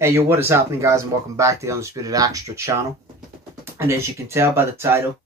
Hey yo, what is happening guys, and welcome back to the Undisputed Extra channel. And as you can tell by the title,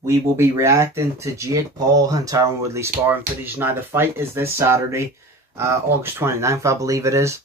we will be reacting to Jake Paul and Tyron Woodley sparring footage. Now the fight is this Saturday, August 29th I believe it is.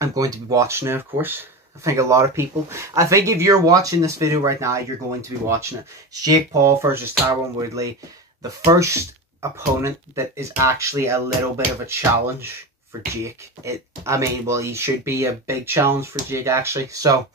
I'm going to be watching it, of course. I think if you're watching this video right now, you're going to be watching it. It's Jake Paul versus Tyron Woodley. The first opponent that is actually a little bit of a challenge for Jake. He should be a big challenge for Jake actually. So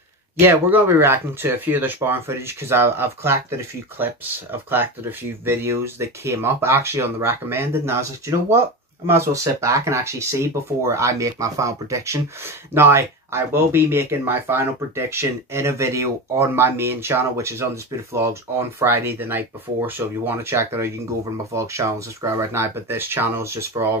yeah, we're going to be reacting to a few of their sparring footage because I've collected a few clips. I've collected a few videos that came up actually on the recommended, and I was like, you know what? I might as well sit back and actually see before I make my final prediction. Now, I will be making my final prediction in a video on my main channel, which is Undisputed Vlogs, on Friday the night before. So if you want to check that out, you can go over to my vlogs channel and subscribe right now. But this channel is just for all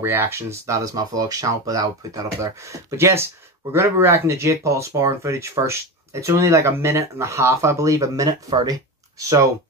reactions. That is my vlogs channel, but I will put that up there. But yes, we're going to be reacting to Jake Paul's sparring footage first. It's only like a minute and a half, I believe, a minute 30. So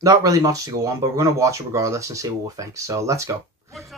not really much to go on, but we're going to watch it regardless and see what we think. So let's go. Let's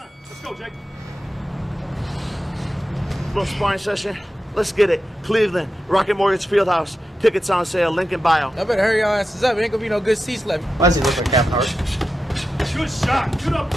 go, Jake. Little sparring session. Let's get it. Cleveland, Rocket Mortgage Fieldhouse. Tickets on sale. Link in bio. I better hurry y'all asses up. It ain't gonna be no good seats left. Why does he look like Kevin Hart? Good shot. Good up.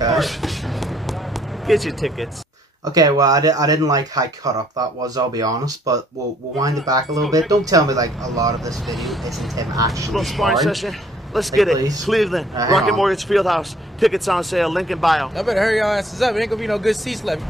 Okay. Get your tickets. Okay, well, I didn't like how cut up that was, I'll be honest, but we'll wind it back a little bit. Don't tell me like a lot of this video isn't him actually Little sparring sparring. session. Let's get it. Please. Cleveland, Rocket Mortgage Fieldhouse. Tickets on sale. Link in bio. I better hurry y'all asses up. It ain't gonna be no good seats left.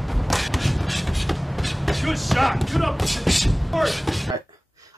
Good shot. Good up. Right.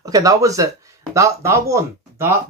Okay, that was it. That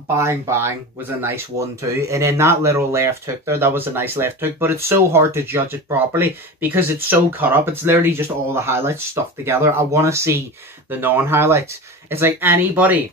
bang bang was a nice one too. And then that little left hook there, that was a nice left hook. But it's so hard to judge it properly because it's so cut up. It's literally just all the highlights stuffed together. I want to see the non-highlights. It's like anybody,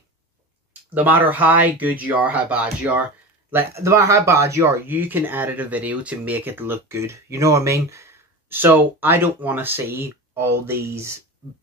no matter how good you are, how bad you are, like no matter how bad you are, you can edit a video to make it look good. You know what I mean? So I don't want to see all these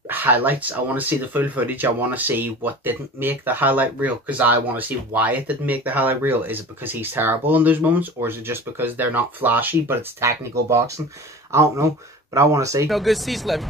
highlights. I want to see the full footage. I want to see what didn't make the highlight reel, because I want to see why it didn't make the highlight reel. Is it because he's terrible in those moments, or is it just because they're not flashy but it's technical boxing? I don't know, but I want to see. No good seats left.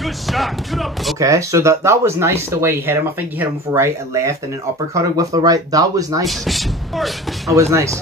Good shot. Good up. Okay, so that was nice the way he hit him. I think he hit him with right and left and then uppercutted with the right. That was nice. That was nice.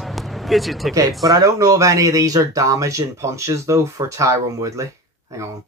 Get your tickets. Okay, but I don't know if any of these are damaging punches though for Tyron Woodley. Hang on.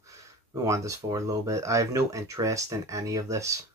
We wind this forward a little bit. I have no interest in any of this.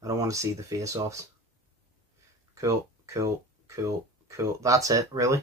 I don't want to see the face-offs. Cool, cool, cool, cool. That's it, really?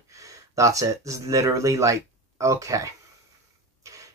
That's it. This is literally like, okay.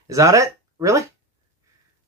Is that it? Really?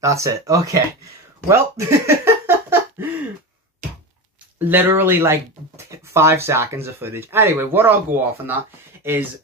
That's it. Okay. Well, literally like 5 seconds of footage. Anyway, what I'll go off on that is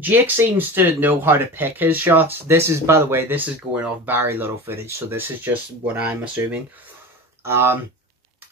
Jake seems to know how to pick his shots. This is, by the way, this is going off very little footage, so this is just what I'm assuming.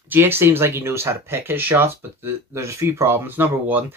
Jake seems like he knows how to pick his shots, but there's a few problems. Number one,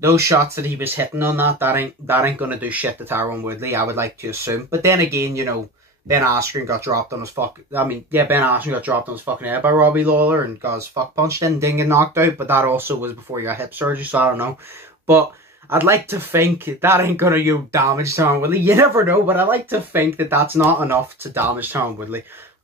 those shots that he was hitting on that ain't gonna do shit to Tyron Woodley, I would like to assume. But then again, you know, Ben Askren got dropped on his Ben Askren got dropped on his fucking head by Robbie Lawler and got his fuck punched in, didn't get knocked out, but that also was before he got hip surgery, so I don't know. But I'd like to think that ain't gonna damage Tyron Woodley. You never know, but I like to think that that's not enough to damage Tyron Woodley.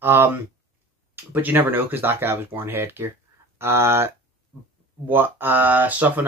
But you never know, because that guy was born headgear. Something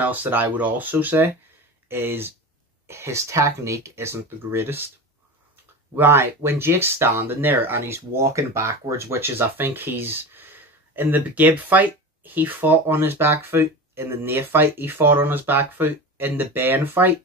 else that I would also say is his technique isn't the greatest. Right, when Jake's standing there and he's walking backwards, which is, I think he's, in the Gib fight, he fought on his back foot. In the Nate fight, he fought on his back foot. In the Ben fight,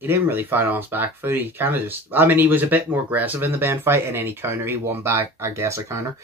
he didn't really fight on his back foot. He kind of just, he was a bit more aggressive in the Ben fight, and then he won back, I guess, a counter.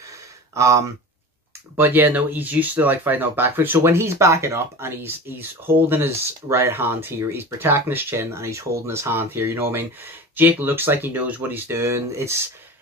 But yeah, no, he's used to like fighting on back foot. So when he's backing up and he's holding his right hand here, he's protecting his chin and he's holding his hand here, you know what I mean? Jake looks like he knows what he's doing.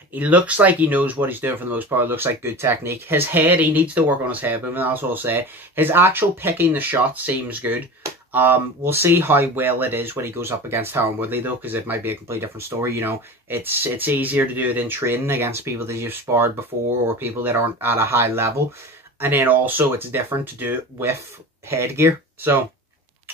He looks like he knows what he's doing for the most part. It looks like good technique. His head, he needs to work on his head, but that's all I'll say. His actual picking the shot seems good. We'll see how well it is when he goes up against Tyron Woodley though, because it might be a completely different story. You know, it's easier to do it in training against people that you've sparred before or people that aren't at a high level, and then also it's different to do it with headgear. So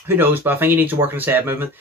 who knows? But I think he needs to work on his head movement.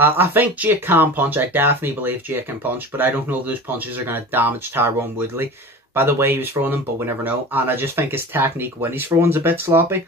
I think Jake can punch. I definitely believe Jake can punch, but I don't know if those punches are going to damage Tyron Woodley by the way he was throwing them, but we never know. And I just think his technique when he's throwing is a bit sloppy.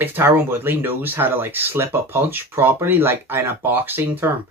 If Tyron Woodley knows how to, like, slip a punch properly, like, in a boxing term.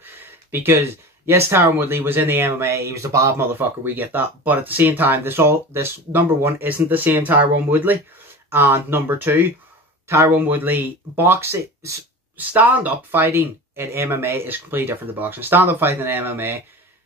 Because, yes, Tyron Woodley was in the MMA, he was a bad motherfucker, we get that. But at the same time, this number one isn't the same Tyron Woodley. And number two, Tyron Woodley, boxing, stand-up fighting in MMA is completely different to boxing. Stand-up fighting in MMA,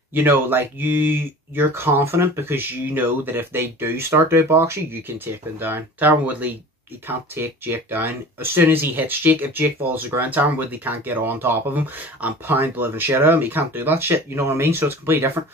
you know, like, you're confident because you know that if they do start to box you can take them down. Tyron Woodley, he can't take Jake down. As soon as he hits Jake, if Jake falls to the ground, Tyron Woodley can't get on top of him and pound the living shit out of him. He can't do that shit, you know what I mean? So it's completely different.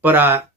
But,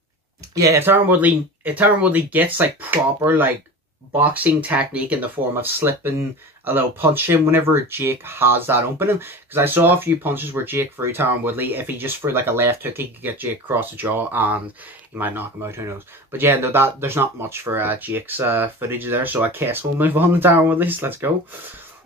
yeah, if Tyron Woodley gets, like, proper, like, boxing technique in the form of slipping a little punch in whenever Jake has that opening, because I saw a few punches where Jake threw Tyron Woodley. If he just threw like a left hook, he could get Jake across the jaw and he might knock him out, who knows. But yeah, no, there's not much for Jake's footage there, so I guess we'll move on to Tyron Woodley. So let's go.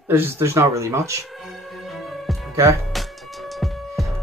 There's not really much. Okay,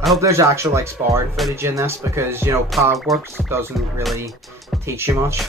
I hope there's actual like sparring footage in this, because you know pad work doesn't really teach you much.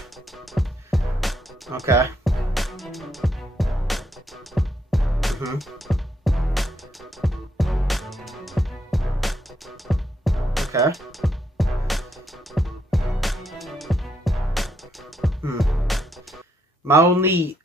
Okay. Okay.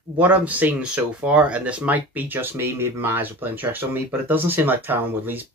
What I'm seeing so far, and this might be just me, maybe my eyes are playing tricks on me, but it doesn't seem like Tyron Woodley's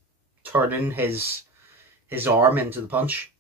turning his arm into the punch.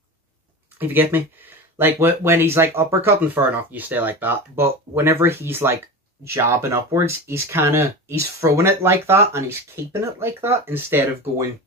If you get me? Like, when he's, like, uppercutting, fair enough, you stay like that. But whenever he's, like, jabbing upwards, he's throwing it like that, and he's keeping it like that, instead of going,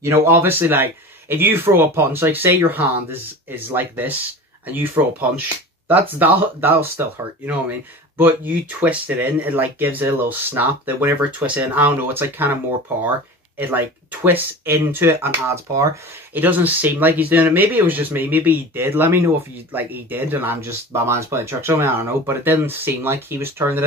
you know, obviously, like, if you throw a punch, like, say your hand is like this, and you throw a punch, that'll still hurt, you know what I mean? But you twist it in, it, like, gives it a little snap, that whenever it twists in, I don't know, it's, like, kind of more power. It, like, twists into it and adds power. It doesn't seem like he's doing it. Maybe it was just me. Maybe he did. Let me know if he did, and my mind's playing tricks on me. I don't know. But it didn't seem like he was turning it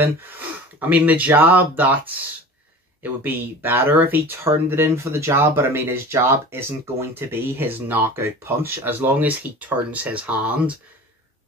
in. I mean, the jab, it would be better if he turned it in for the jab. But, I mean, his jab isn't going to be his knockout punch. As long as he turns his hand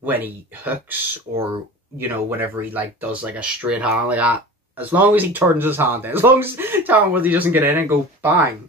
when he hooks, or, you know, whenever he, like, does, like, a straight hand like that. As long as he turns his hand in. As long as Tyron Woodley doesn't get in and go bang.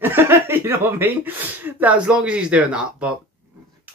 You know what I mean? As long as he's doing that. But,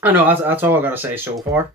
I know, that's all I gotta say so far.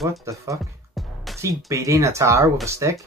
What the fuck? Is he beating a tire with a stick?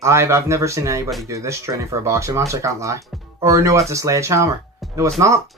I've never seen anybody do this training for a boxing match, I can't lie. Or no, it's a sledgehammer. No, it's not.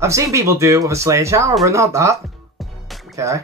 I've seen people do it with a sledgehammer, but not that. Okay.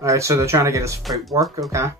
Alright, so they're trying to get his footwork, okay.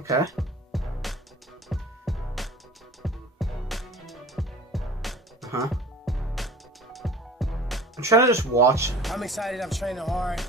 Okay. Uh-huh. I'm trying to just watch. I'm excited, I'm training hard,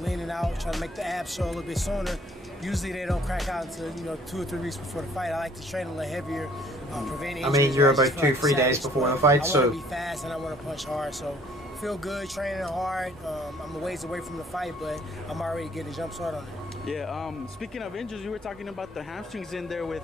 leaning out, trying to make the abs show a little bit sooner. Usually they don't crack out until, you know, 2 or 3 weeks before the fight. I like to train a little heavier, prevent injuries. I mean, you're about 2-3 days before the fight, so... I want to be fast and I want to punch hard, so... Feel good, training hard. I'm a ways away from the fight, but I'm already getting a jump start on it. Yeah, speaking of injuries, you were talking about the hamstrings in there with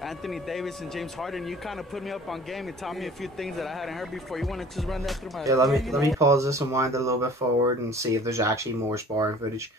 Anthony Davis and James Harden. You kind of put me up on game and taught me a few things that I hadn't heard before. You want to just run that through my... Yeah, let me pause this and wind it a little bit forward and see if there's actually more sparring footage.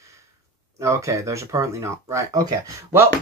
Okay, there's apparently not. Right, okay. Well...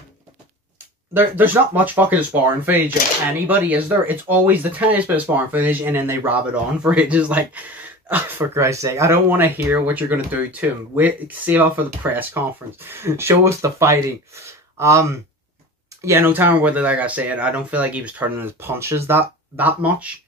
There's not much fucking sparring footage of anybody, is there? It's always the tiniest bit of sparring footage, and then they wrap it on for it. Just like, oh, for Christ's sake, I don't want to hear what you're going to do to him. Wait, save off for the press conference. Show us the fighting. Yeah, no, Tyron Woodley, like I said, I don't feel like he was turning his punches that much.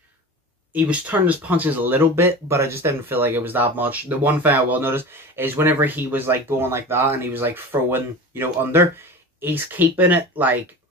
He was turning his punches a little bit, but I just didn't feel like it was that much. The one thing I will notice is whenever he was like going like that, and he was like throwing, you know, under... He's keeping it, like,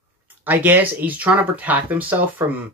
I guess he's trying to protect himself from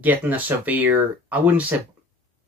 getting a severe, I wouldn't say,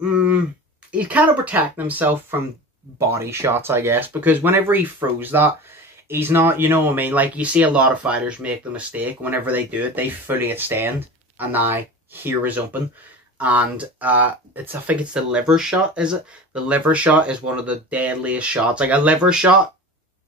he's kind of protecting himself from body shots, I guess, because whenever he throws that, he's not, you know what I mean, like, you see a lot of fighters make the mistake, whenever they do it, they fully extend, and now, here is open, and, I think it's the liver shot, is it? The liver shot is one of the deadliest shots, like, a liver shot,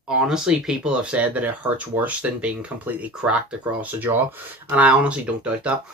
honestly, people have said that it hurts worse than being completely cracked across the jaw. And I honestly don't doubt that.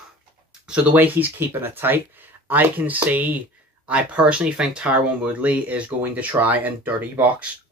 So the way he's keeping it tight, I can see... I personally think Tyron Woodley is going to try and dirty box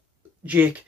Jake.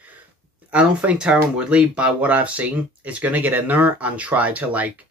I don't think Tyron Woodley, by what I've seen, is going to get in there and try to, like,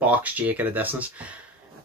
box Jake at a distance.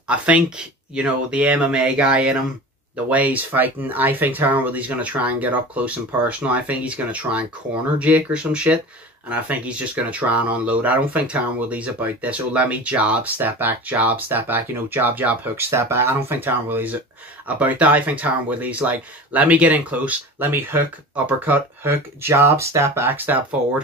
I think, you know, the MMA guy in him, the way he's fighting, I think Tyron Woodley's going to try and get up close and personal. I think he's going to try and corner Jake or some shit. And I think he's just going to try and unload. I don't think Tyron Woodley's about this. Oh, let me jab, step back, you know, jab, jab, hook, step back. I don't think Tyron Woodley's about that. I think Tyron Woodley's like, let me get in close, let me hook, uppercut, hook, jab, step back, step forward,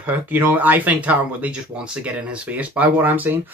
hook. You know, I think Tyron Woodley just wants to get in his face by what I'm seeing.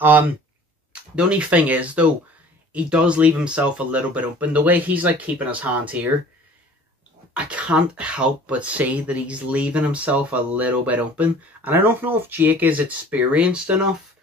The only thing is, though, he does leave himself a little bit open. The way he's like keeping his hands here, I can't help but say that he's leaving himself a little bit open. And I don't know if Jake is experienced enough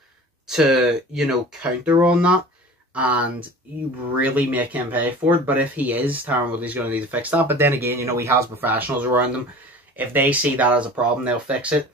to, you know, counter on that and you really make him pay for it. But if he is, Tyron Woodley's going to need to fix that. But then again, you know, he has professionals around him. If they see that as a problem, they'll fix it.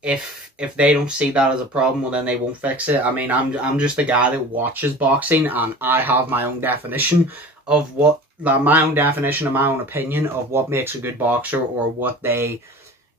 If they don't see that as a problem, well, then they won't fix it. I mean, I'm just a guy that watches boxing, and I have my own definition of what... my own definition and my own opinion of what makes a good boxer, or what they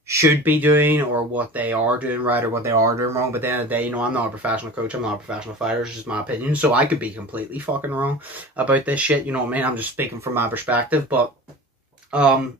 should be doing, or what they are doing right, or what they are doing wrong. But at the end of the day, you know, I'm not a professional coach, I'm not a professional fighter, it's just my opinion. So I could be completely fucking wrong about this shit, you know what I mean? I'm just speaking from my perspective. But,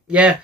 yeah,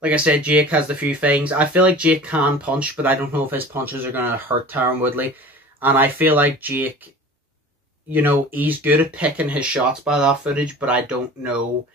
like I said, Jake has the few things. I feel like Jake can punch, but I don't know if his punches are going to hurt Tyron Woodley. And I feel like Jake... you know, he's good at picking his shots by that footage, but I don't know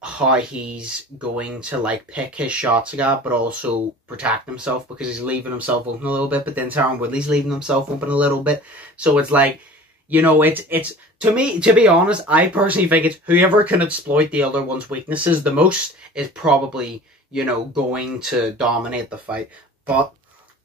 how he's going to, like, pick his shots again, but also protect himself, because he's leaving himself open a little bit, but then Tyron Woodley's leaving himself open a little bit. So it's like, you know, it's to me, to be honest, I personally think it's whoever can exploit the other one's weaknesses the most is probably, you know, going to dominate the fight. But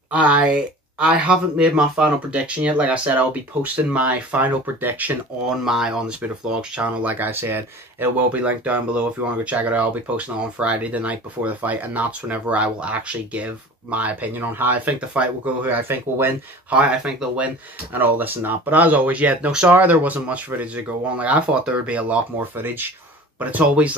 I haven't made my final prediction yet. Like I said, I'll be posting my final prediction on my Undisputed Vlogs channel. Like I said, it will be linked down below if you want to go check it out. I'll be posting it on Friday, the night before the fight, and that's whenever I will actually give my opinion on how I think the fight will go, who I think will win, how I think they'll win, and all this and that. But as always, yeah, no, sorry there wasn't much footage to go on. Like, I thought there would be a lot more footage, but it's always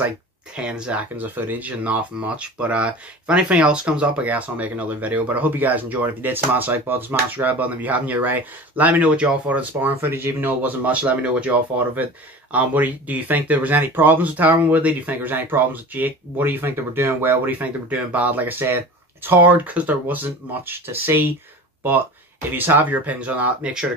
like 10 seconds of footage and not much. But if anything else comes up, I guess I'll make another video. But I hope you guys enjoyed. If you did, smash the like button, smash the subscribe button. If you haven't yet, right, let me know what y'all thought of the sparring footage. Even though it wasn't much, let me know what y'all thought of it. What do you think there was any problems with Tyron Woodley? Do you think there was any problems with Jake? What do you think they were doing well? What do you think they were doing bad? Like I said, it's hard because there wasn't much to see. But if you have your opinions on that, make sure to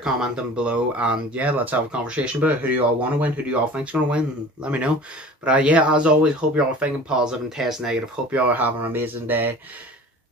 comment them below. And yeah, let's have a conversation about it. Who do you all want to win? Who do you all think is going to win? Let me know. But yeah, as always, hope you all are thinking positive and test negative. Hope you all are having an amazing day.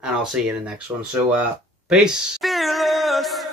And I'll see you in the next one. So, peace. Fearless.